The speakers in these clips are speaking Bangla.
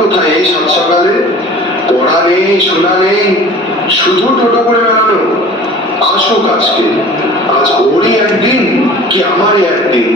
কোথায় এই সাত সকালে? পড়া নেই, শোনা নেই, শুধু টোটো করে বেড়ানো। আসুক আজকে, আজ ওরই একদিন কি আমারই একদিন।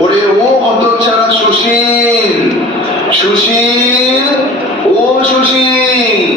ওরে ও হতচ্ছাড়া সুশীল, সুশীল, ও সুশীল।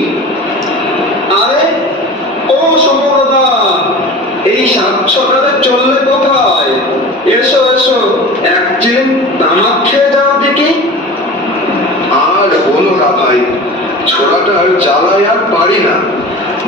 আরে ও সুব্রতা, এই সাত সকালে চললে কোথায়? এসো এসো, এক চিন তামাক খেয়ে যাও দেখি। আর বলো না ভাই, ছোড়াটার জ্বালায় আর পারি না।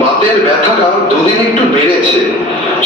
বাতের ব্যথাটা দুদিন একটু বেড়েছে,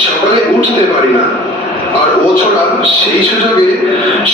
সকালে উঠতে পারি না। আর ও ছোড়া সেই সুযোগে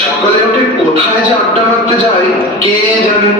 সকালে উঠে কোথায় যে আড্ডা মারতে যায় কে জানে।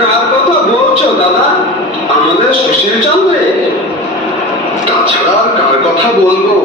কার কথা বলছো দাদা? আমাদের সুশীল চন্দ্রে? তাছাড়া আর কার কথা বলবো?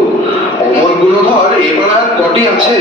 অমল গুণধর এবার আর কটি আছে?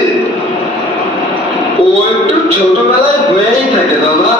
ও একটু ছোটবেলায় হয়েই থাকে দাদা।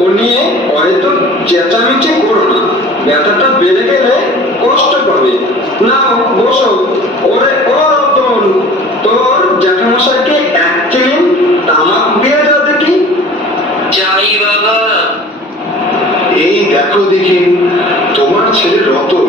ও নিয়ে হয়তো চেঁচামেচি করো না, ব্যথাটা বেড়ে গেলে কষ্ট পাবে। নাও বসো। ওরে ও রতন, তোর জ্যাঠামশাইকে এক কিলো তামাক দিয়ে যা দেখি। যাই বাবা। এই দেখো দেখি, তোমার ছেলে রতন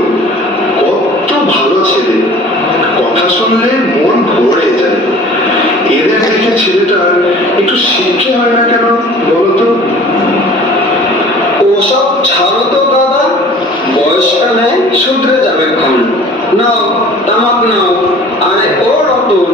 কত ভালো ছেলে, কথা শুনলে মন ভরে যায়। এদের দেখে ছেলেটার একটু শিক্ষা হয় না কেন বলতো? ওসব ছাড়ো তো দাদা, বয়সকালে শুধরে যাবে ক্ষণ। নাও তামাক নাও। আরে ও রতন,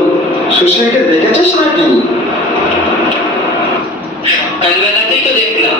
সুশীলকে দেখেছিস নাকি? সকালবেলাতেই তো দেখলাম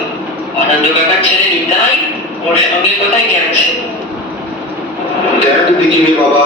আনন্দ কাকার ছেলে নিতাই ওর সঙ্গে কোথায় গেছে। দেখ দেখিনি বাবা,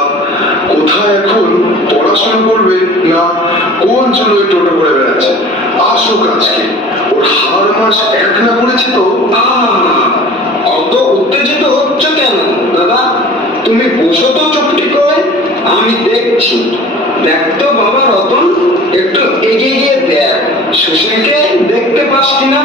কোথায় এখন পড়াশোনা করবে না কোন জন্য টোটো করে বেড়াচ্ছে। আসুক আজকে, ওর হার মাস এক না করেছে তো। অত উত্তেজিত হচ্ছে কেন দাদা? তুমি বসো তো চুপটি করে, আমি দেখছি। দেখ তো বাবা রতন, একটু এগিয়ে গিয়ে দেখ সুশীলকে দেখতে পাস কিনা।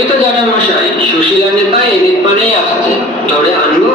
এই তো জ্যাঠামশাই, সুশীলা নেতা এদিক পানেই আসছে, ধরে আনবো?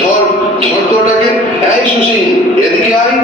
ধর ধর তো ওটাকে। এই সুশীল, এদিকে আয়।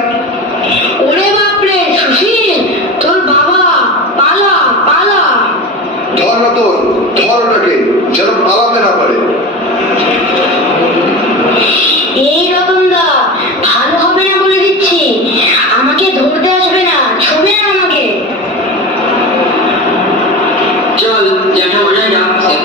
ওরে বাপরে সুশীল, তোর বাবা, পালা পালা। ধর রতন, ধর ওটাকে, যেন পালাতে না পারে। এই রতনদা, ভালো হবে না বলে দিচ্ছি। আমাকে ধরতে আসবে না, ছবে না আমাকে। চল, জ্যাঠামশাই ডাকছে।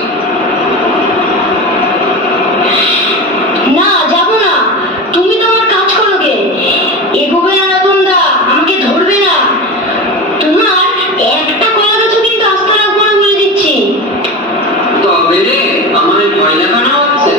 না যাবো না, তুমি তোমার কাজ করো গে। এগোবে না রতনদা, আমাকে ধরবে না। তোমার একটা কলা গাছও কিন্তু আস্ত রাখবো না বলে দিচ্ছি। তবে রে, আমার ভয় দেখানো হচ্ছে।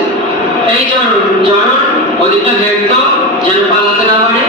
এই চরণ চরণ, ওদিকটা দেখতো যেন পালাতে না পারে।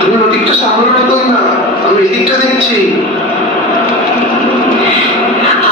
তুমি ওদিকটা সামনে রতন না, আমি এদিকটা দেখছি।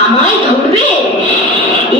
আমায় ধরবে?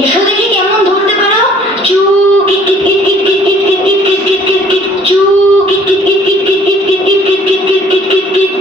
এসো দেখি কেমন ধরতে পারো। চু কিট কিট কিট কিট কিট কিট কিট কিট কিট কিট কিট কিট চু কিট কিট কিট কিট কিট কিট কিট কিট কিট কিট কিট কিট কিট কিট।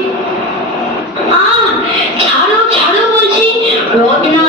ছাড়ো ছাড়ো বলছি। রত্না,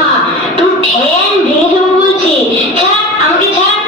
তোর ঠ্যাং ভেঙে দেবো বলছি। ছাড় আমাকে, ছাড়।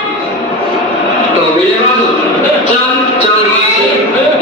তবে রে বাবু, চল চল বলছি।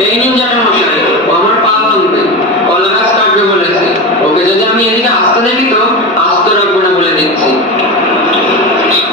এই নিন জ্যাঠামশাই, ও আমার পা ভাঙবে, কলা গাছ কাটবে বলেছে। ওকে যদি আমি এদিকে আসতে দেখি তো আস্ত রাখবো না বলে দিচ্ছি।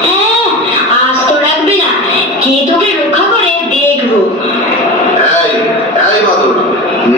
হ্যাঁ, আজ তো রাখবে না, কে তোকে রক্ষা করে দেখবো। এই এই বাদর,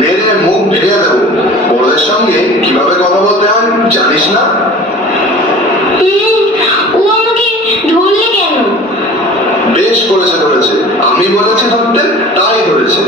মেরে মুখ ভেঙে দেবো। বড়দের সঙ্গে কিভাবে কথা বলতে হয় জানিস না? ও আমাকে ধরলে কেন? বেশ করেছে ধরেছে, আমি বলেছি ধরতে, তাই ধরেছে।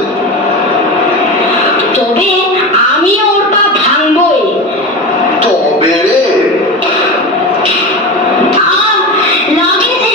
তবে আমি ওর পা ভাঙবই। তবে রে, লাগেছে।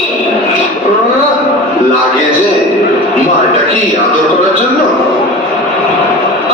লাগে যে, মারটা কি আদর করার জন্য?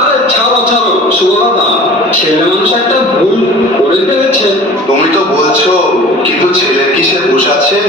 আরে ছাড়ো ছাড়ো সুব্রতা, ছেলে মানুষ একটা ভুল করে ফেলেছে। তুমি তো বলছো, কিন্তু ছেলের কিসে হুঁশ আছে?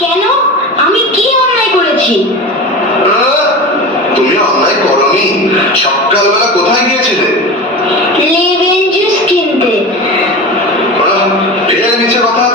কেন? আমি কি অন্যায় করেছি? তুমি অন্যায় করনি। সকালবেলা কোথায় গিয়েছিলে? লেবেন জুস কিনতে। ফের নিচে কথা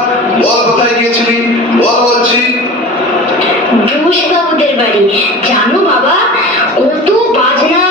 বল, কোথায় গিয়েছিলি বল বলছি। জুস বাবুদের বাড়ি। জানো বাবা, কত বাজনা,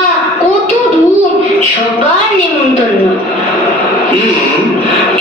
কত ধুম, সবার নেমন্তন্ন।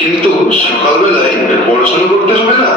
কিন্তু সকালবেলায় পড়াশোনা করতে হবে না?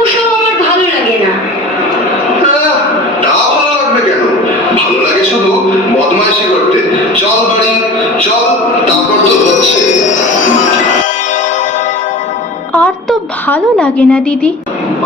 ওসব আমার ভালো লাগে না। আহ, তা ভালো লাগবে কেন? ভালো লাগে শুধু বদমাইশি করতে। চল বাড়ি চল, তারপর তো হচ্ছে। আর তো ভালো লাগে না দিদি।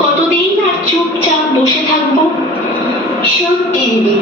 কতদিন আর চুপচাপ বসে থাকবো? সত্যি দিদি,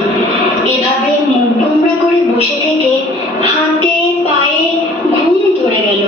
এভাবে মুখ গোমড়া করে বসে থেকে হাতে পায়ে ঘুম ধরে গেল।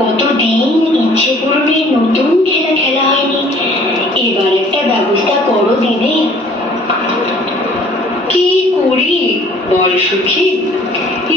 কতদিন ইচ্ছে পূরণের নতুন খেলা খেলা হয়নি। এবার একটা ব্যবস্থা করো দিদি। কি করি বল সুখী?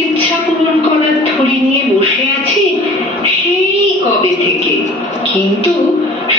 ইচ্ছা পূরণ করার থলি নিয়ে বসে আছি সেই কবে থেকে, কিন্তু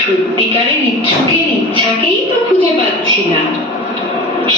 সত্যিকারের ইচ্ছুকের ইচ্ছাকেই তো খুঁজে পাচ্ছি না।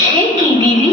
সে কি দিদি,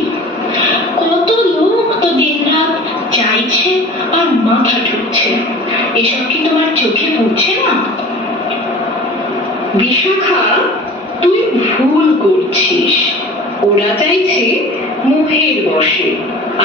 কত লোক তো দিন রাত চাইছে আর মাথা ঠুকছে। এসব কি তোমার চোখে পড়ছে না? বিশাখা, তুই ভুল করছিস। ওরা চাইছে মোহের বশে,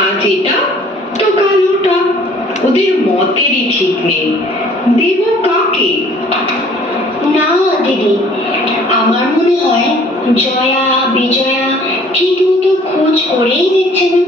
আজ এটা তো কাল ওটা। ওদের মতেরই ঠিক নেই, দেব কাকে? না দিদি, আমার মনে হয় জয়া বিজয়া ঠিক মতো খোঁজ করেই দেখছে না।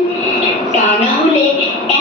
তা না হলে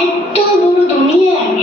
এত বড় দুনিয়ায়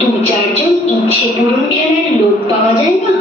দু চারজন ইচ্ছে পূরণ খেলার লোক পাওয়া যায় না।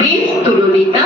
বেশ তো ললিতা,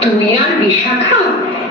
তুই আর বিশাখা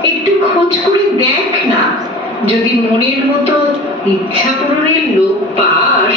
একটু খোঁজ করে দেখ না। যদি মনের মতো ইচ্ছা পূরণের লোক পাস,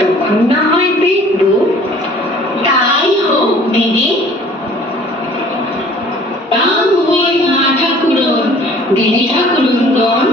তখন না হয় দেখবো। তাই হোক দিদি। রাম হই মা ঠাকুরন, দিদি ঠাকুরনগণ।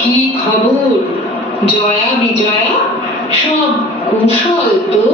কি খবর জয়া বিজয়া, সব কুশল তো?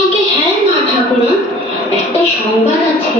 আগে হ্যাঁ মা ঠাকুরন, একটা সংবাদ আছে,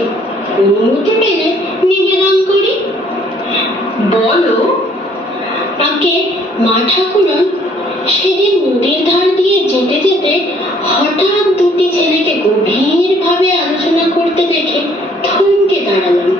অনুমতি পেলে নিবেদন করি। বলো। আগে মা ঠাকুরন, সেদিন নদীর ধার দিয়ে যেতে যেতে হঠাৎ দুটি ছেলেকে গভীর ভাবে আলোচনা করতে দেখে থমকে দাঁড়ালাম।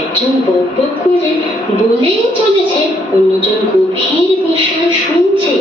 একজন বক বক করে বলেই চলেছে, অন্যজন গভীর বিষয় শুনছে।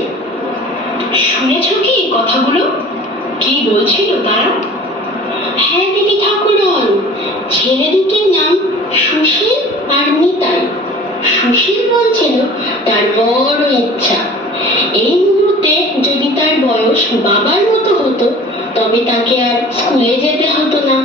শুনেছ কি কথাগুলো? কি বলছিল তারা? হ্যাঁ দিদি ঠাকুরন, ছেলে দুটির নাম সুশীল আর নিতাই। সুশীল বলছিল তার বড় ইচ্ছা এই মুহূর্তে যদি তার বয়স বাবার মতো হতো, তবে তাকে আর স্কুলে যেতে হতো না,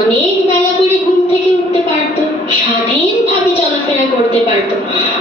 অনেক বেলা করে ঘুম থেকে উঠতে পারতো, স্বাধীনভাবে চলাফেরা করতে পারতো,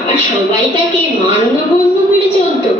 আর সবাই তাকে মান্যগণ্য করে চলতো।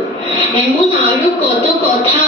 এমন আরো কত কথা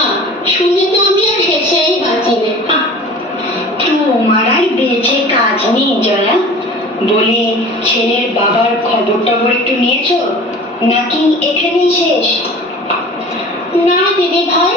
শুনে তো আমি আর শেষেই বাঁচি না। তোমার আর বেঁচে কাজ নেই জয়া। বলি, ছেলের বাবার খবর টবর একটু নিয়েছো, নাকি এখানেই শেষ? না দিদি ভাই,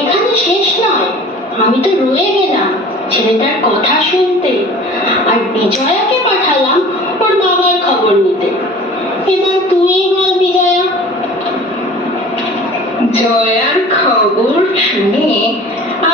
এখানে শেষ নয়। আমি তো রয়ে গেলাম ছেলেটার কথা শুনতে, আর বিজয়াকে পাঠালাম ওর বাবার খবর নিতে। এবার তুই বল বিজয়া। জয়ার খবর শুনে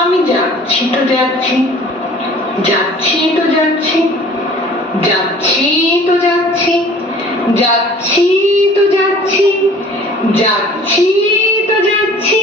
আমি যাচ্ছি তো যাচ্ছি, যাচ্ছি তো যাচ্ছি, যাচ্ছি তো যাচ্ছি, যাচ্ছি তো যাচ্ছি, যাচ্ছি তো যাচ্ছি,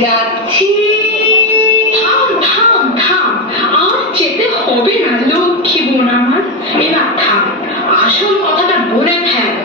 যাচ্ছি। থাম থাম থাম, আর যেতে হবে না লক্ষ্মী বোন আমার। এবার থাম, আসল কথাটা বলে ফেল।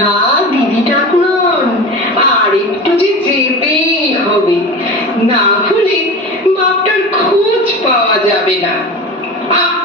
না দিদি ঠাকুরন, আর একটু যে যেতেই হবে, না হলে বাপটার খোঁজ পাওয়া যাবে না। আহ,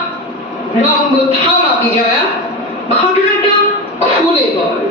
রঙ্গ থামা বিজয়া, ঘটনাটা খুলে বল।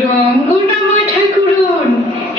রঙ্গটা মা ঠাকুরন,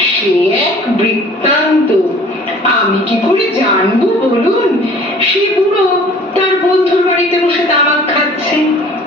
সে এক বৃত্তান্ত। আমি কি করে জানবো বলুন? সে বুড়ো তার বন্ধুর বাড়িতে বসে তামাক খাচ্ছে,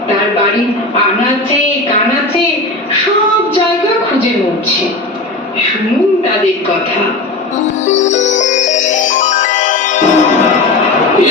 তার বাড়ির আনাচে কানাচে সব জায়গা খুঁজে মরছে। শুনুন তাদের কথা।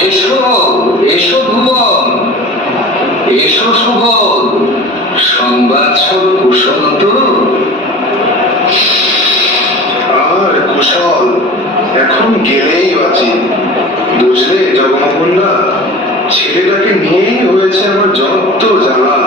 এসো এসো ভুবন, এসো সুবল, সংবাদ সব কুশল তো? আর কুশল, এখন গেলেই বাঁচি। বুঝলে জগমোহনদা, ছেলেটাকে নিয়েই হয়েছে আমার যত জ্বালা।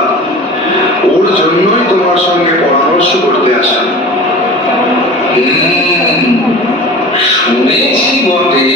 ওর জন্যই তোমার সঙ্গে পরামর্শ করতে আসা। শুনেছি বটে,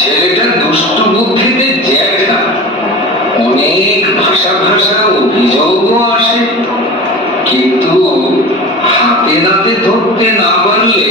ছেলেটা দুষ্টু বুদ্ধিতে জ্যাঠা, অনেক ভাষা ভাষা অভিযোগও আসে, কিন্তু হাতে নাতে ধরতে না পারলে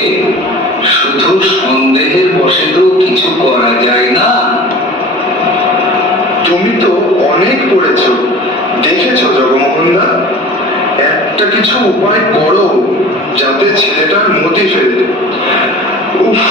শুধু সন্দেহের বশে তো কিছু করা যায় না। তুমি তো অনেক পড়েছ, দেখেছ জগমোহনদা, একটা কিছু উপায় করো যাতে ছেলেটার মতি ফেরে। উফ,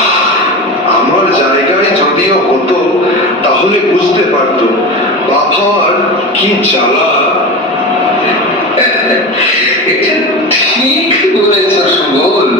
আমার জায়গায় যদিও হতো তাহলে বুঝতে পারতো বাপ হওয়ার কি জ্বালা। এটা ঠিক বলেছ সুবল।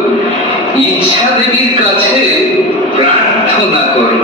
ইচ্ছা দেবীর কাছে প্রার্থনা করো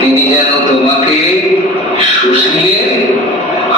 তিনি যেন তোমাকে সুশীলের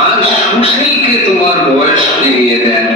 আর সুশীলকে তোমার বয়স ফিরিয়ে দেন।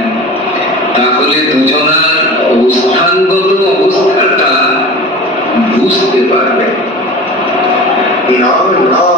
তাহলে দুজনার অবস্থানগত অবস্থাটা বুঝতে পারবে। না না,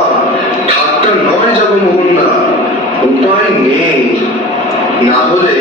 ঠাট্টা নয় জগমোহনদা, উপায় নেই। না হলে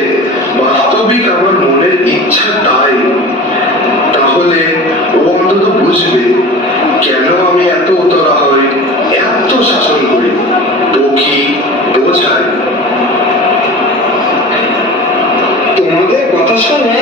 বাস্তবিক আমার মনের ইচ্ছা তাই। তাহলে ও অন্তত বুঝবে কেন আমি এত উতরা হই, এত শাসন করি, বকি, বোঝাই। তোমাদের কথা শুনে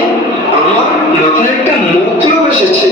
আমার মাথায় একটা মতলব এসেছে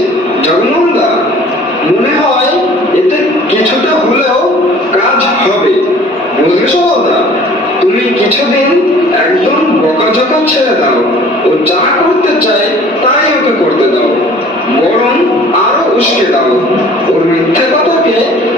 জগন্নাথদা। মনে হয় এতে কিছুটা হলেও কাজ হবে। বুঝলে সদা, তুমি কিছুদিন একদম বকাঝকা ছেড়ে দাও, ও যা করতে চায় তাই ওকে করতে দাও, বরং আরো উস্কে দাও। ওর মিথ্যে কথাকে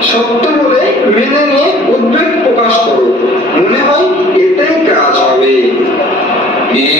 সত্য বলে মেনে নিয়ে উদ্বেগ প্রকাশ করো। মনে হয় এতেই কাজ হবে।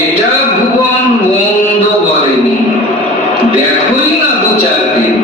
এটা ভুবন মন্দ বলেনি, দেখোই না 2-4 দিন,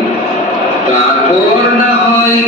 তারপর না হয়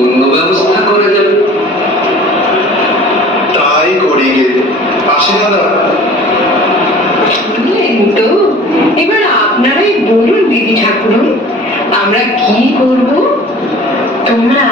অন্য ব্যবস্থা করে যাবে। তাই করি গে, আসি দাদা। বুঝলেন তো, এবার আপনারাই বলুন দিদি ঠাকুরন, আমরা কি করব? তোমরা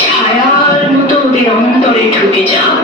ছায়ার মতো ওদের অন্তরে ঢুকে যাও,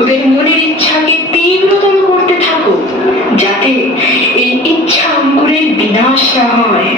ওদের মনের ইচ্ছাকে তীব্রতর করতে থাকো, যাতে এই ইচ্ছা অঙ্কুরের বিনাশ না হয়।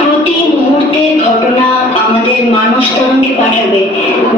প্রতি মুহূর্তের ঘটনা আমাদের মানস তরঙ্গে পাঠাবে,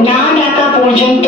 না ডাকা পর্যন্ত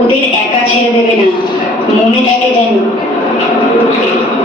ওদের একা ছেড়ে দেবে না, মনে থাকে যেন।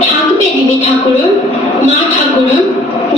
থাকবে দিদি ঠাকুরন, মা ঠাকুরন,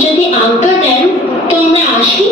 যদি আজ্ঞা দেন তো আমরা আসি।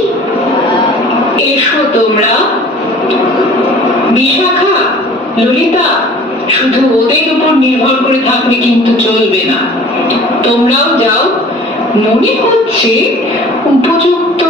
এসো তোমরা। বিশাখা, ললিতা, শুধু ওদের উপর নির্ভর করে থাকলে কিন্তু চলবে না, তোমরাও যাও। মনে হচ্ছে উপযুক্ত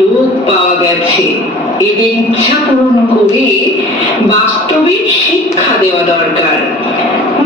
লোক পাওয়া গেছে, এদের ইচ্ছা পূরণ করে বাস্তবিক শিক্ষা দেওয়া দরকার।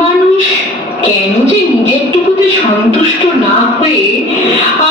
মানুষ কেন যে নিজেরটুকুতে সন্তুষ্ট না হয়ে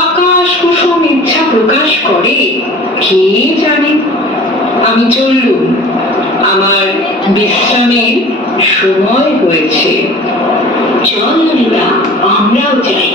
আকাশ কুসুম ইচ্ছা প্রকাশ করে কে জানে। আমি চললুম, আমার বিশ্রামের সময় হয়েছে। চল ললিতা, আমরাও যাই,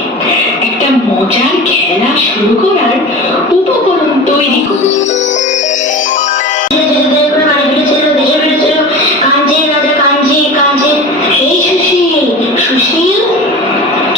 একটা মজার খেলা শুরু করার উপকরণ তৈরি করি। সুশীল,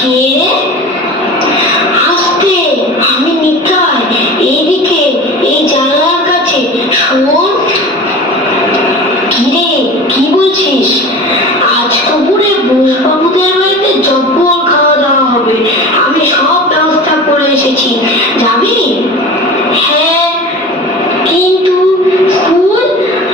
কে রে? আসতে, আমি নিতাই, এইদিকে, এই জানলার কাছে, শোন। কি রে, কি বলছিস? আজ দুপুরে বোসবাবুদের বাড়িতে জব্বর খাওয়া দাওয়া হবে, আমি সব ব্যবস্থা করে এসেছি, যাবি? হ্যাঁ, কিন্তু স্কুল?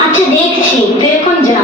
আচ্ছা দেখছি, তুই এখন যা।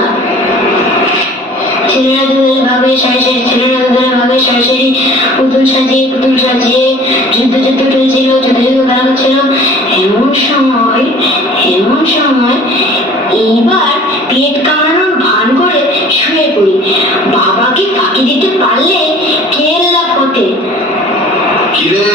ছেলেরা দুধের ভাগে সরাসরি, ছেলেরা দুধের ভাগে সরাসরি, পুতুল সাজিয়ে পুতুল সাজিয়ে যুদ্ধ যুদ্ধ চলছিল, যুদ্ধ যুদ্ধ খেলা হচ্ছিল। এমন সময় এইবার পেট কামানোর ভান করে শুয়ে পড়ি, বাবাকে ফাঁকি দিতে পারলে কেল্লা ফোটে। কিরে,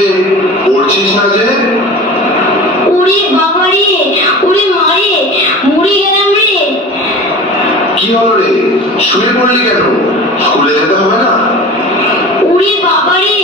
পড়ছিস না যে? ওরে বাবারে, ওরে মারে, মরে গেলাম রে। কি হলো রে, শুয়ে পড়লি কেন? স্কুলে যেতে হবে না? ওরে বাবারে,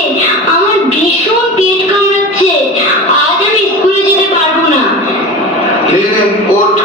আমার ভীষণ পেট কামড়াচ্ছে, আজ আমি স্কুলে যেতে পারবো না। নে নে, ওঠ,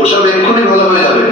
ওসব এক্ষুনি ভালো হয়ে যাবে।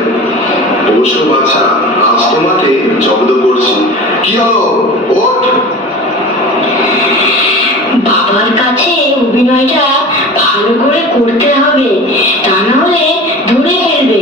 বসো বাচ্চা, আজ তোমাকে জব্দ করছি। কি হলো, ওঠ। বাবার কাছে অভিনয়টা ভালো করে করতে হবে, তা না হলে ধরে ফেলবে।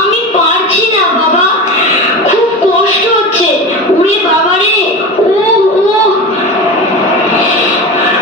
আমি পারছি না বাবা, খুব কষ্ট হচ্ছে। ওরে বাবারে, ও ও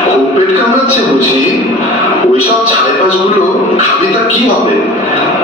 খুব পেট কামড়াচ্ছে বুঝি? ওইসব ছাইপাশ গুলো খাবি তা কি হবে?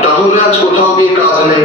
তাহলে আজ কোথাও গিয়ে কাজ নেই,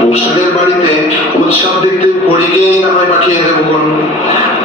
বসুদের বাড়িতে উৎসব দেখতে পরিকেই না হয় পাঠিয়ে দেবো কোন।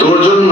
তোর জন্য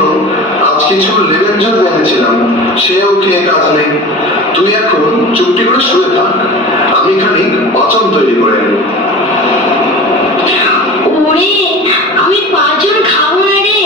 আজ কিছু লেমন জল এনেছিলাম, সেও খেয়ে কাজ নেই। তুই এখন চুপটি করে শুয়ে থাক, আমি খানিক পাচন তৈরি করে নেব। ওরে, আমি পাঁচজন খাবো না রে।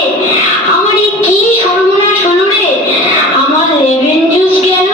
আমার এই কি সর্বনাশ হলো রে। আমার লেমন জুস গেল,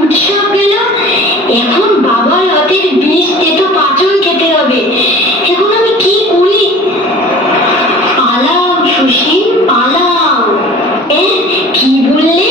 উৎসব গেল, এখন বাবার হাতের বিষ তেতো পাঁচন খেতে হবে। এখন আমি কি করি? পালাও সুশীল, পালাও। কি বললে?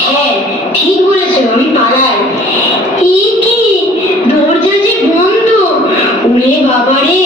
হ্যাঁ, ঠিক বলেছো, আমি পালাই। এই কি, দরজা যে বন্ধ। ওরে বাবারে,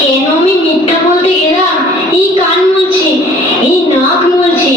কেন আমি মিথ্যা বলতে গেলাম? এই কান বলছি, এই নাক বলছি,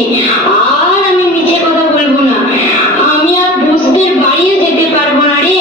আর আমি মিথ্যে কথা বলবো না। আমি আর বসদের বাড়িও যেতে পারবো না রে।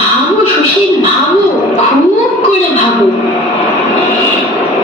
ভাবো সুশীল, ভাবো, খুব করে ভাবো।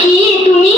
কে তুমি?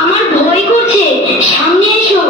আমার ভয় করছে, সামনে এসো।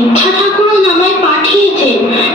ইচ্ছা ঠাকুরন আমায় পাঠিয়েছে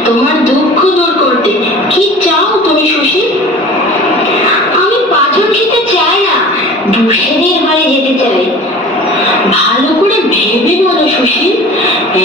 তোমার দুঃখ দূর করতে। কি চাও তুমি সুশীল? আমি পাঁচন খেতে চাই না, দুষেদের বাড়ি যেতে চাই। ভালো করে ভেবে বলো সুশীল,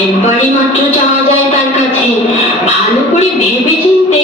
একবারই মাত্র চাওয়া যায় তার কাছে। ভালো করে ভেবে চিনতে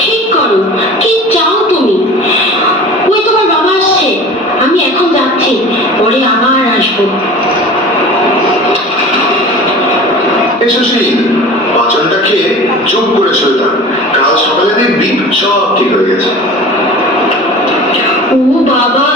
ঠিক করো, কি চাও তুমি? ওই তোমার বাবা আসছে, আমি এখন যাচ্ছি, পরে আবার আসবো। সুশীল, পাচনটা খেয়ে চুপ করে শুয়ে থাক, কাল সকালে দেখবি সব ঠিক হয়ে গেছে। ও বাবা,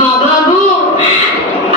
বাবা গো,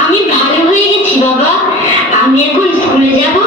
আমি ভালো হয়ে গেছি বাবা। আমি এখন স্কুলে যাব।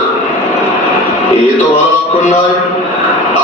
এ তো ভালো লক্ষণ নয়।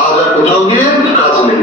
আজ আর কোথাও গিয়ে কাজ নেই,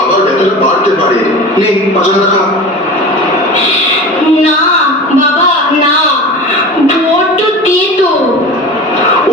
আবার ব্যথাটা বাড়তে পারে। নে পাচনটা খা। না বাবা, না, বড্ড তেতো।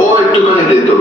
ও একটুখানি দে তো,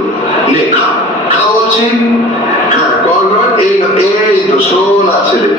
নে খা, খা বলছি। হ্যাঁ, কর কর, এই না, এই তো শোনা ছেলে,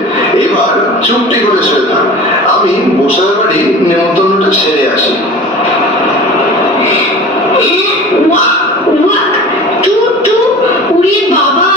এবার চুপটি করে শুয়ে থাক, আমি বসার বাড়ি নেমন্তন্নটা সেরে আসি। ওয়াক ওয়াক, টু টু, উরে বাবা,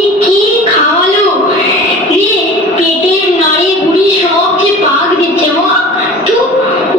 এ কি খাওয়ালো রে? পেটের নাড়ি বুড়ি সব যে পাক দিচ্ছে। ওয়াক টু,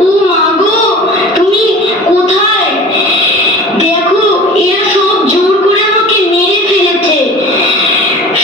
ও মা গো, তুমি কোথায়? দেখো, এরা সব জোর করে আমাকে মেরে ফেলেছে।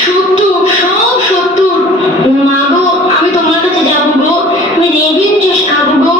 শত্রু, সব শত্রু। মা গো, আমি তোমার কাছে যাবো গো, আমি রেভেন জুস খাবো গো।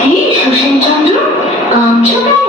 কি সুশীল চন্দ্র, কাঁদছো কেন?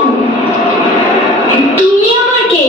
তুমি আমার কে?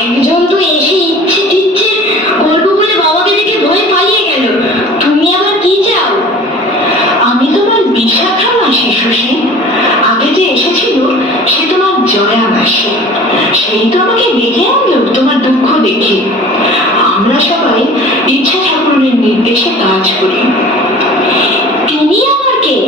একজন তো এসে ইচ্ছে টিচ্ছে গল্প বলে বাবাকে দেখে ভয় পালিয়ে গেল। তুমি আবার কি চাও? আমি তোমার বিশাখা মাসি সুশীল। আগে যে এসেছিল সে তোমার জয়া মাসি। সেই তো আমাকে ডেকে আনলো তোমার দুঃখ দেখে। আমরা সবাই ইচ্ছা ঠাকুরের নির্দেশে কাজ করি। তিনি আমার কে?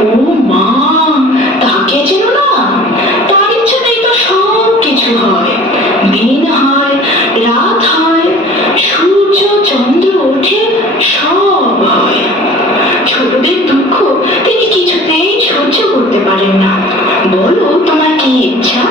ও মা, তাকে চেনো না? তার ইচ্ছাতেই তো সব কিছু হয়। দিন হয়, রাত হয়, সূর্য চন্দ্র ওঠে, সব হয়। ছোটদের দুঃখ তিনি কিছুতেই সহ্য করতে পারেন না। বলো তোমার কি ইচ্ছা,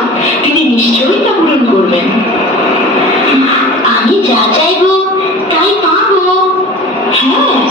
তিনি নিশ্চয়ই তা পূরণ করবেন। আমি যা চাইবো তাই পাবো। হ্যাঁ,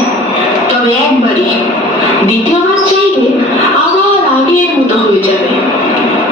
তবে একবারই। দ্বিতীয়বার চাইলে আবার আগের মতো হয়ে যাবে।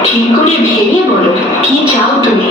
ঠিক করে ভেবে বলো, কি চাও তুমি?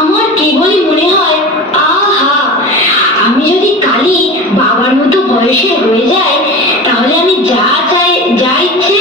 আমার কেবলই মনে হয়, আহা, আমি যদি কালই বাবার মতো বয়সে হয়ে যায়, তাহলে আমি যা চাই, যা ইচ্ছে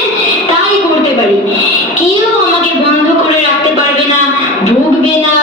তাই করতে পারি। কেউ আমাকে বন্ধ করে রাখতে পারবে না, ঢুকবে না,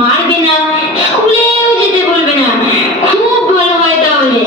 মারবে না, স্কুলেও যেতে বলবে না। খুব ভালো হয় তাহলে।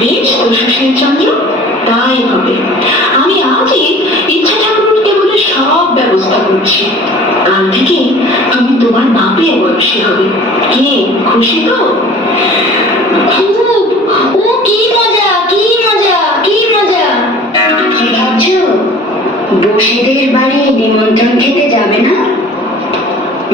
বেশ তো সুশীল চন্দ্র, তাই হবে। আমি আজই ইচ্ছা ঠাকুরকে বলে সব ব্যবস্থা করছি। কাল থেকে তুমি তোমার বাপের বয়সী হবে। কে খুশি তো? খুব। ও কি মজা, কি মজা।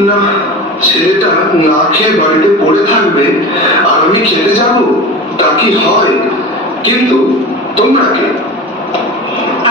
না, ছেলেটা না খেয়ে বাড়িতে পড়ে থাকবে আর আমি খেতে যাব, তা কি হয়? কিন্তু তোমরা কে?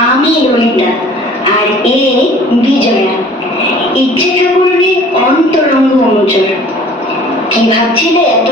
আমি ললিতা আর এ বিজয়া, ইচ্ছে ঠাকুরের অন্তরঙ্গ অনুচর। কি ভাবছিলে এত?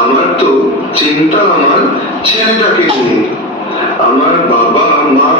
আমার তো চিন্তা আমার ছেলেটাকে নিয়ে। আমার বাবা মা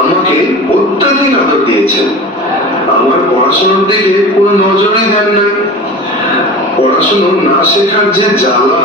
আমাকে অত্যাধিক আদর দিয়েছেন, আমার পড়াশোনার দিকে কোনো নজরই দেন নাই। পড়াশোনা না শেখার যে জ্বালা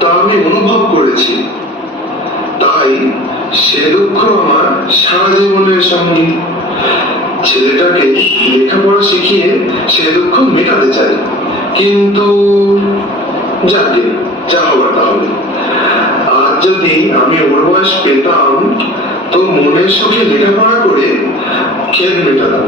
তা আমি অনুভব করেছি, তাই সে দুঃখ আমার সারা জীবনের সঙ্গী। ছেলেটাকে লেখাপড়া শিখিয়ে সে দুঃখ মেটাতে চাই, কিন্তু যাকে যা হবার তা হবে। আর যদি আমি ওর বয়স পেতাম তো মনের সুখে লেখাপড়া করে খেদ মেটাতাম।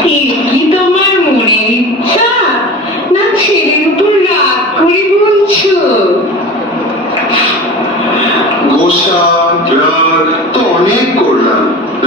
কি তোমার মনের ইচ্ছা, না ছেলের উপর রাগ করে বলছো? গোসা রাগ তো অনেক করলাম,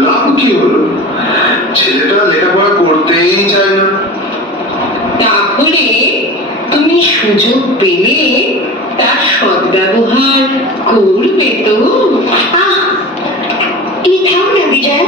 লাভ কি হলো? ছেলেটা লেখাপড়া করতেই চায় না। তাহলে তুমি সুযোগ পেলে তার সদ্ব্যবহার করবে তো? আহ, তুই থাম না বিজয়া,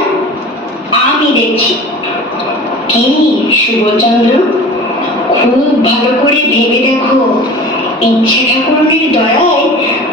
আমি দেখছি। কি সুবলচন্দ্র, খুব ভালো করে ভেবে দেখো, ইচ্ছে ঠাকুরের দয়ায়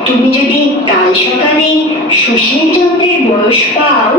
তুমি যদি কাল সকালে সুশীল চন্দ্রের বয়স পাও,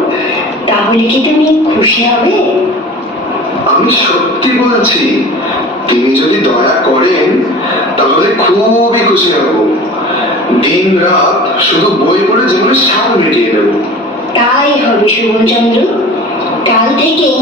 তাহলে কি তুমি খুশি হবে? আমি সত্যি বলছি, তিনি যদি দয়া করেন তাহলে খুবই খুশি হব। দিন রাত শুধু বই পড়ে জীবনে সার মিটিয়ে নেব। তাই হবে সুবলচন্দ্র, কাল থেকেই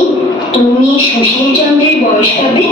তুমি সুশীল চন্দ্রের বয়স পাবে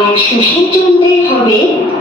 আর সুশীল চন্দ্রের হবে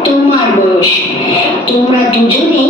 তোমার বয়স। তোমরা দুজনেই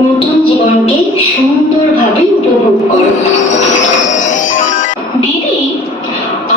নতুন জীবনকে সুন্দরভাবে উপভোগ করো। দিদি,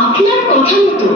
আপনার কথা মতো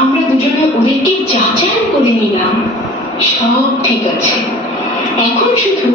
আমরা দুজনে ওদেরকে যাচাই করে নিলাম, সব ঠিক আছে। এখন শুধু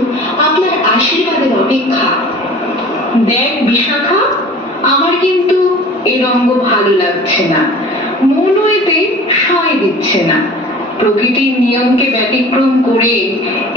আপনার আশীর্বাদের অপেক্ষা। দেখ বিশাখা, আমার কিন্তু এই রঙ্গ ভালো লাগছে না, মনও এতে সায় দিচ্ছে না। প্রকৃতির নিয়মকে ব্যতিক্রম করে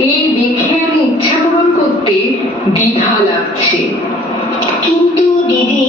এই দেখে আমি ইচ্ছা পূরণ করতে দ্বিধা লাগছে। কিন্তু দিদি,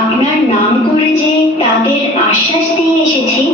আপনার নাম করে যে তাদের আশ্বাস দিয়ে এসেছি,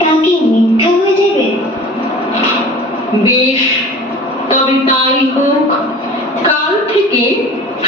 তা কি মিথ্যা হয়ে যাবে? বেশ, তবে তাই হোক। কাল থেকে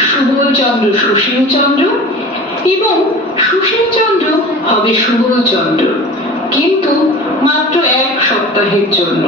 সুবলচন্দ্র সুশীলচন্দ্র এবং সুশীলচন্দ্র হবে সুবলচন্দ্র, কিন্তু মাত্র 1 সপ্তাহের জন্য।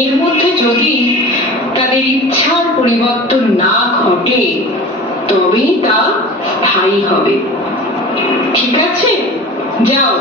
এর মধ্যে যদি তাদের ইচ্ছার পরিবর্তন না ঘটে তবেই তা স্থায়ী হবে। ঠিক আছে, যাও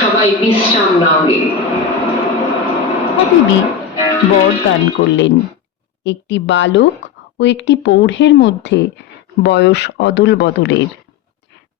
সবাই বিশ্রাম নাও গে। দেবী বর দান করলেন। একটি বালক ও একটি প্রৌঢ়ের মধ্যে বয়স অদল বদলের।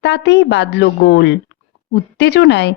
তাতেই বাঁধল গোল। উত্তেজনায়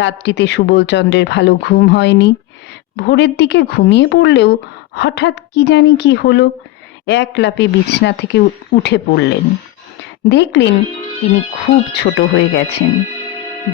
রাত্রিতে সুবলচন্দ্রের ভালো ঘুম হয়নি। ভোরের দিকে ঘুমিয়ে পড়লেও হঠাৎ কি জানি কি হলো, এক লাফে বিছনা থেকে উঠে পড়লেন। দেখলেন তিনি খুব ছোট হয়ে গেছেন।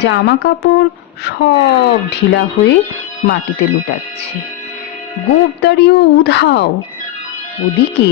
জামা কাপড় সব ঢিলা হয়ে মাটিতে লুটাচ্ছে, গোপদাড়িও উধাও। ওদিকে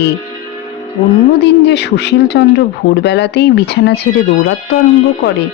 অন্যদিন যে সুশীলচন্দ্র ভোরবেলাতেই বিছানা ছেড়ে দৌড়াতে আরম্ভ করে,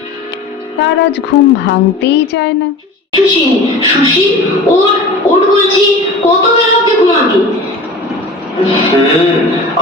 তার আজ ঘুম ভাঙতেই চায় না। সুশীল, সুশীল, ওঠ ওঠ বলছি, কত বেলা অব্দি ঘুমাবি?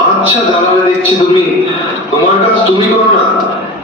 আচ্ছা জানাবে দেখছি, তুমি তোমার কাজ তুমি করো না,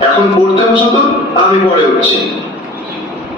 এখন পড়তে বসো তো, আমি পরে উঠছি।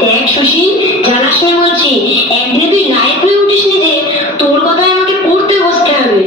দেখ সুশীল, জানাস না বলছি, একদিন তুই নায়ক হয়ে উঠিস নি যে তোর কথায় আমাকে পড়তে বসতে হবে।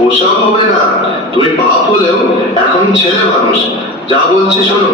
ওসব হবে না, তুমি বাপ হলেও এখন ছেলে মানুষ, যা বলছি শোনো।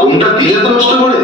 ঘুমটা দিয়ে তো নষ্ট করে,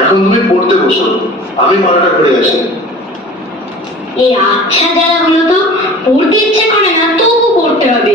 এখন তুমি পড়তে বসো, আমি পড়াটা করে আসি। এই আচ্ছা যারা হলো তো, পড়তে ইচ্ছে করে না তবু পড়তে হবে।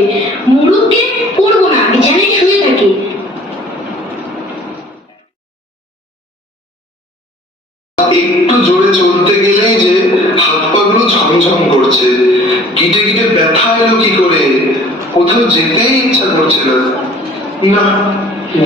মুরুখকে পড়বো না, বিছানায় শুয়ে থাকি। একটু জোরে চলতে গেলেই যে হাত পা গুলো ঝমঝম করছে, গিটে গিটে ব্যথা এলো কি করে, কোথাও যেতেই ইচ্ছা করছে না। না,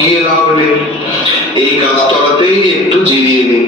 গিয়ে লাভ নেই, এই গাছতলাতেই একটু জিরিয়ে নিই।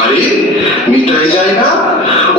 আরে নিতাই যায় না?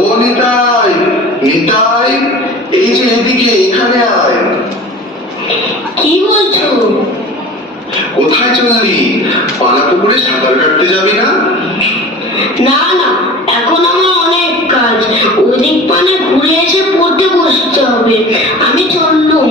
ও নিতাই, নিতাই, এই যে এদিকে, এখানে আয়। কি বলছো? কোথায় চললি? পানা পুকুরে সাঁতার কাটতে যাবি না? না না, এখন আমার অনেক কাজ, ওদিক পানে ঘুরে এসে পড়তে বসতে হবে। আমি চললুম,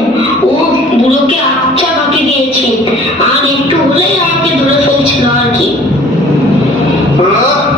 ও বুড়োকে আচ্ছা বাকি দিয়েছি, আর একটু হলেই আমাকে ধরে ফেলছিল আর কি।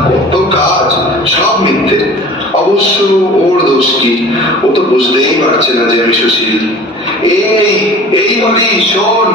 কত কাজ, সব মিথ্যে। অবশ্য ওর দোষ কি? ও তো বুঝতেই পারছে না যে আমি সুশীল। এই এই বলি, শোন,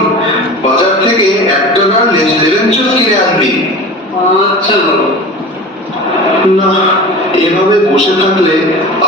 বাজার থেকে একটা না লেবুন চুল কিনে আনবি। আচ্ছা বাবা। না, এভাবে বসে থাকলে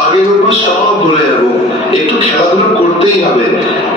আগের উপর সব ভুলে যাবো। একটু খেলাধুলা করতেই হবে।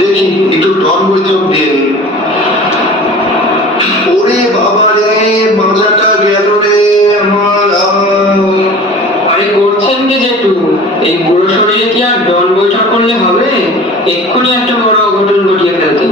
দেখি একটু ডন বৈঠক দিয়ে নি। ওরে বাবা রে, মাজাটা গেল রে আমার। আরে করছেন কি জেঠু? এই বুড়ো শরীরে কি আর ডন বৈঠক করলে হবে? এক্ষুনি একটা বড় অঘটন ঘটিয়ে ফেলতে।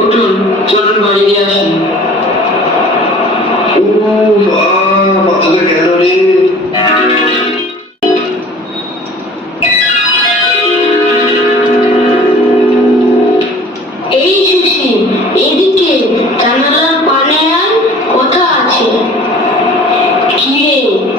উঠুন, চলুন বাড়ি দিয়ে আসি। ও মাথাটা গেল রে। এই সুশীল, এদিকে জানালার পানে আয়, কথা আছে। কি রে,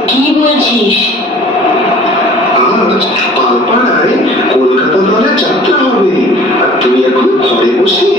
কি বলছিস? আজ পালপাড়ায় কলকাতা দলে যাত্রা হবে, আর তুই এখন ঘরে বসে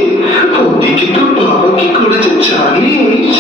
ওদিকে তোর বাবা কি করেছে জানিস?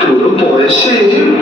পুরো বয়সে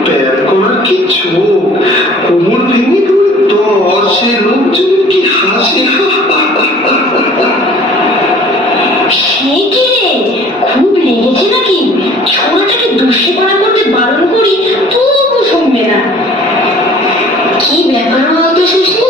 ব্যায়াম করার কি ঝোঁক, কোমর ভেঙে তুই দশে লোকজন কি হাসি। সে কি রে, খুব লেগেছে নাকি? ছোড়াটাকে দুষ্টিপাড়া করতে বারণ করি, তবু শুনবে না। কি ব্যাপার বলতো সুশীল?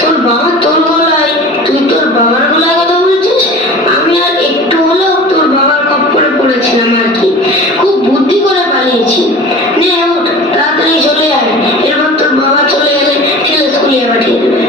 তোর বাবা তোর গলায়, তুই তোর বাবার গলায় কথা বলছিস। আমি আর একটু হলেও তোর বাবার খপ্পরে পড়েছিলাম আর কি, খুব বুদ্ধি করে পালিয়েছি। নে ওঠ, তাড়াতাড়ি চলে আয়, এরপর তোর বাবা চলে গেলে ছেলে স্কুলে পাঠিয়ে দেবে।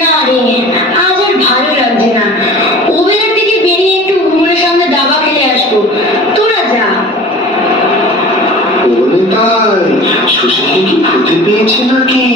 না রে, আজ আর ভালো লাগছে না। ওভেনের থেকে বেরিয়ে একটু উমরের সামনে দাবা খেলে আসবো, তোরা যা। তাই সুশীল কি ভূতে পেয়েছে নাকি?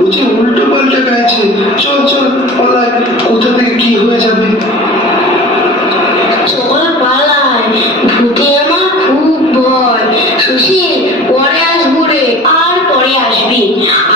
ও যে উল্টো পাল্টা গাইছে। চল চল পালায়, কোথা থেকে কি হয়ে যাবে। চল পালায়, ভূতে আমার খুব ভয়। সুশীল, পরে আসবো রে। আর পরে আসবি?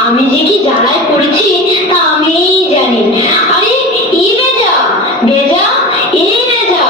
আমি যে কি জ্বালায় পড়েছি তা আমিই জানি। আরে এই বেজা, বেজা, এই বেজা,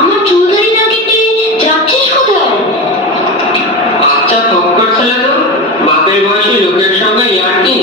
আমার চুলদারি না কেটে যাচ্ছিস কোথায়? আচ্ছা ফক্কর ছেলে তো, বাপের বয়সী লোকের সঙ্গে ইয়ার্কি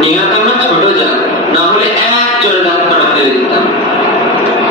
নিহাত আমরা ছোট যা, না হলে এক চলে দাঁত করা ফেলে দিতাম।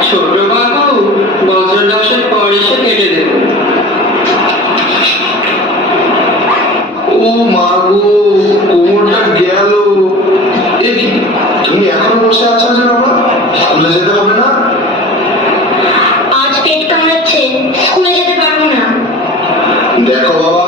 ছোট বাবু, বছর 10 পর এসে কেটে দেব। ও মা গো, কোমরটা গেল। এ কি, তুমি এখন বসে আছো যে বাবা? স্কুলে যেতে হবে না? আজ পেট কামড়াচ্ছে, স্কুলে যেতে পারবো না। দেখো বাবা,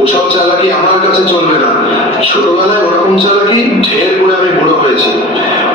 ওসব চালাকি আমার কাছে চলবে না। ছোটবেলায় ওরকম চালাকি ঢের করে আমি বুড়ো হয়েছি।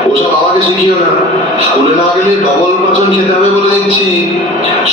ওসব আমাকে শিখিও না। স্কুলে না গেলে ডবল পাচন খেতে হবে বলে দিচ্ছি।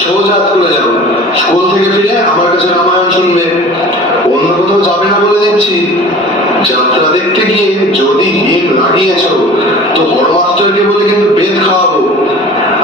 সোজা স্কুলে যাবো, স্কুল থেকে ফিরে আমার কাছে রামায়ণ শুনবে, অন্য কোথাও যাবে না বলে দিচ্ছি। যাত্রা দেখতে গিয়ে যদি হিম লাগিয়েছো তো বড় মাস্টারকে বলে কিন্তু বেদ খাওয়াবো।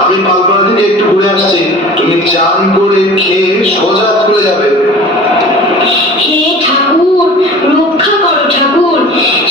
আমি পালপাড়া থেকে একটু ঘুরে আসছি, তুমি চান করে খেয়ে সোজা স্কুলে যাবে। হে ঠাকুর, রক্ষা করো ঠাকুর।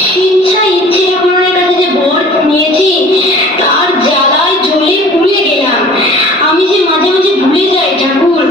স্বেচ্ছা ইচ্ছে ঠাকুরের কাছে যে বর নিয়েছি, তার জ্বালায় জ্বলে পুড়ে গেলাম। আমি যে মাঝে মাঝে ভুলে যাই ঠাকুর,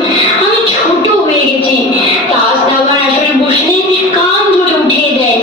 আমি ছোট হয়ে গেছি। তাস দাবার আসরে বসলে কান ধরে উঠিয়ে দেয়।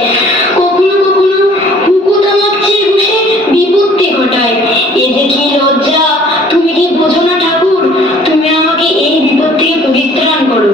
কখনো কখনো হুকোতা মারছে বসে বিপত্তি ঘটায়। এ দেখি লজ্জা, তুমি কি বোঝো না ঠাকুর? তুমি আমাকে এই বিপদ থেকে পরিত্রাণ করো।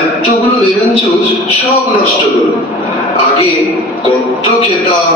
এতগুলো লেমন জুস সব নষ্ট করো। আগে কত খেতাম,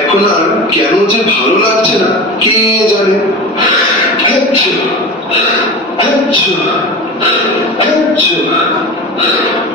এখন আর কেন যে ভালো লাগছে না কে জানে। হ্যাঁচু, হ্যাঁচু, হ্যাঁচু,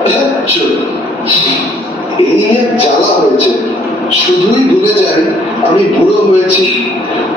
হ্যাঁচু। এই এক জ্বালা হয়েছে, শুধুই ভুলে যাই আমি বুড়ো হয়েছি।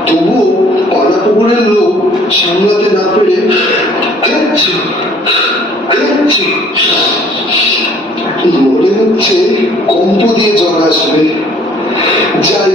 তবুও পানা পুকুরের লোক সামলাতে না পেরে খেয়েছি। মনে হচ্ছে কম্প দিয়ে জল আসবে। যাই,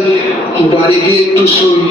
বাড়ি গিয়ে একটু শুই।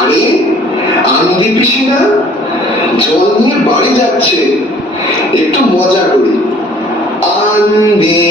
আরে আন্দি পিসি না, জল নিয়ে বাড়ি যাচ্ছে, একটু মজা করি। আন্দি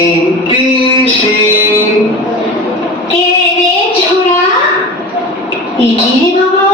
পিসি। কে রে ছোড়া? একি রে বাবা,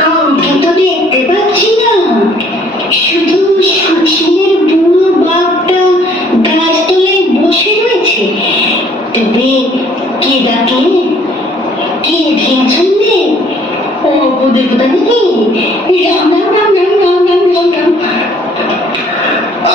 কাউকে তো দেখতে পাচ্ছি না, শুধু সুশীলের বুড়ো বাপটা গাছতলায় বসে রয়েছে। তবে কে ডাকে? কে শুনলে? ও দেবতা নাকি? রাম রাম রাম রাম রাম রাম রাম রাম।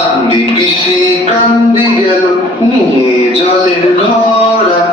আন্দি পিসি কান্দি গেল নিয়ে জলের ঘরা।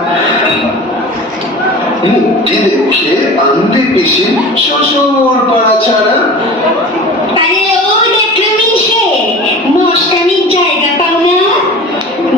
মুক্তি দেখে আন্দি পিসি শ্বশুর পাড়া ছাড়া। আরে ও দেখলো মিশে, মস্তানির জায়গা পাও না?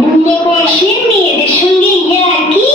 বুড়ো বয়সের মেয়েদের সঙ্গে ইয়ার্কি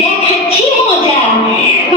দেখাচ্ছি মজা।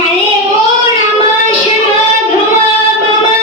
আরে ও রামা শ্যামা ধমা বাবা,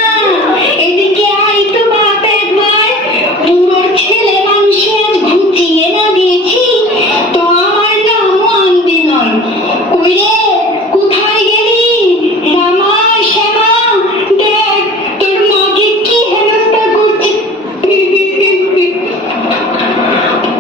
এদিকে আয় তো বাপ একবার। বুড়োর ছেলে মানুষে আজ ঘুচিয়ে না দিয়েছি তো আমার নামও আনবি নয়। কই রে, কোথায় গেলি? রামা শ্যামা, দেখ তোর মাকে কি হেনস্থা করছে।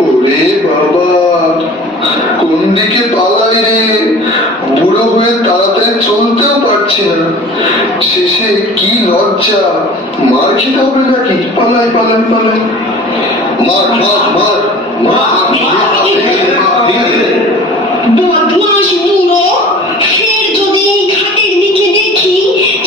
ওরে বাবা, কোন দিকে পালাই রে? বুড়ো হয়ে তাড়াতাড়ি চলতেও পারছি না। শেষে কি লজ্জা, মার খেতে হবে নাকি? পালাই পালাই পালাই। মার মার মার মার। বদমাস বুড়ো, ফের যদি এই ঘাটের দিকে দেখি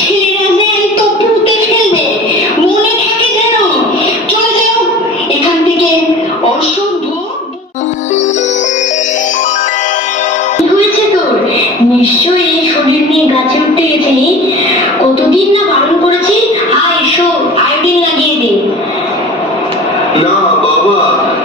ছেলেরা জ্যান্ত পুঁতে ফেলবে, মনে থাকে যেন। চলে যাও এখান থেকে, অসভ্য। কি হয়েছে তোর? নিশ্চয়ই এই শরীর নিয়ে গাছে উঠতে গেছিলি। কতদিন না বারণ করেছি, আয় এসো, আয়োডিন লাগিয়ে দে। না বাবা,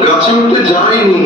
গাছে উঠতে যাইনি।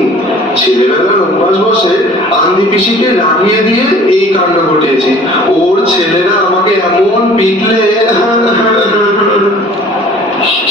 ছেলেবেলার অভ্যাস বসে আন্দি পিসিকে লাগিয়ে দিয়ে এই কাণ্ড ঘটিয়েছি। ওর ছেলেরা আমাকে এমন পিটলে।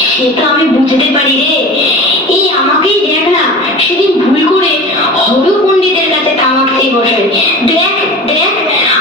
সেটা আমি বুঝতে পারি রে। এই আমাকেই দেখ না, সেদিন ভুল করে হবু পণ্ডিতের কাছে তামাক খেয়ে বসে। দেখ দেখ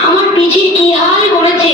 আমার পিছির কি হাল করেছে।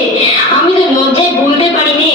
আমি তো লজ্জায় বলতে পারি নে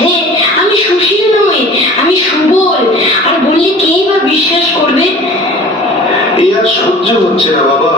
যে আমি সুশীল নই, আমি সুবল। আর বললে কেই বা বিশ্বাস করবে? এই আর সহ্য হচ্ছে না বাবা,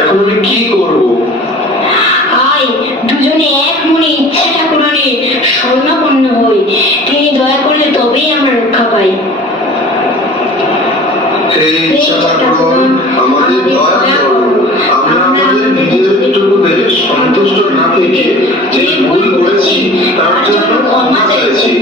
এখন আমি কি করব? আয় দুজনে এক মনে ইচ্ছাটা পূরণে স্বর্ণাপন্ন হই। তিনি দয়া করলে তবেই আমরা রক্ষা পাই। হে ইচ্ছা করুন, আমাদের দয়া করুন। আমরা আমাদের নিজেরটুকুতে সন্তুষ্ট না থেকে যে ভুল করেছি তার জন্য ক্ষমা চাইছি।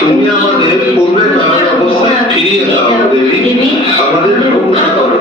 তুমি আমাদের পূর্বেকার অবস্থায় ফিরিয়ে দাও দেবী, আমাদের রক্ষা করো।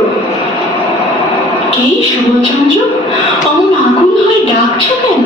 কি সুবলচন্দ্র, অমন আগুন হয়ে ডাকছো কেন?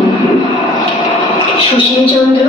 সুশীলচন্দ্র,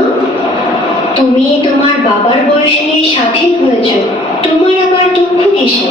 তুমি তোমার বাবার বয়সে স্বাধীন হয়েছ, তোমার আবার দুঃখ কিসে?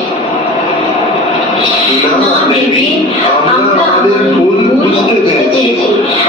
না দেবী, আমরা আমাদের ভুল বুঝতে পেরেছি,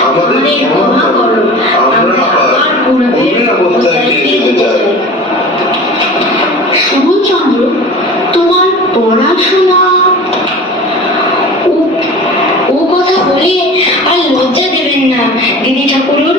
আমাদের ক্ষমা করো। আমরা আবার পূর্বের অবস্থায় ফিরে যেতে চাই। সুবলচন্দ্র, তোমার পড়াশোনা ও কথা বলে আর লজ্জা দেবেন না দিদি ঠাকুরুন।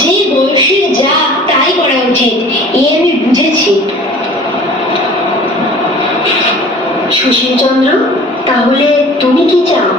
যে বয়সে যা তাই করা উচিত, এ আমি বুঝেছি। সুশীলচন্দ্র, তাহলে তুমি কি চাও?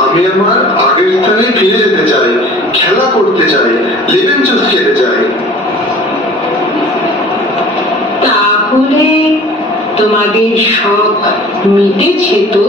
আমি আমার আগের স্থানে ফিরে যেতে চাই, খেলা করতে চাই, লেমন জুস খেতে চাই। তাহলে তোমাদের শখ মিটেছে তো?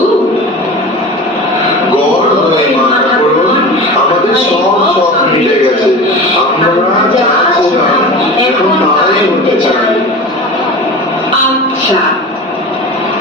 গড় হয়ে মা ঠাকুরন, আমাদের সব শখ মিটে গেছে। আমরা যা ছিলাম এখন তাই হতে চাই। আচ্ছা,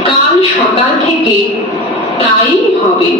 কাল সকাল থেকে তাই হবে।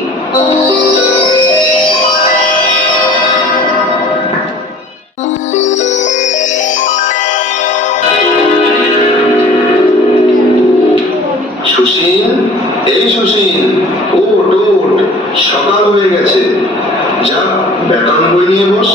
ব্যাকরণ বই নিয়ে বস,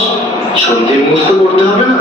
সন্ধে মুহূর্ত করতে হবে না।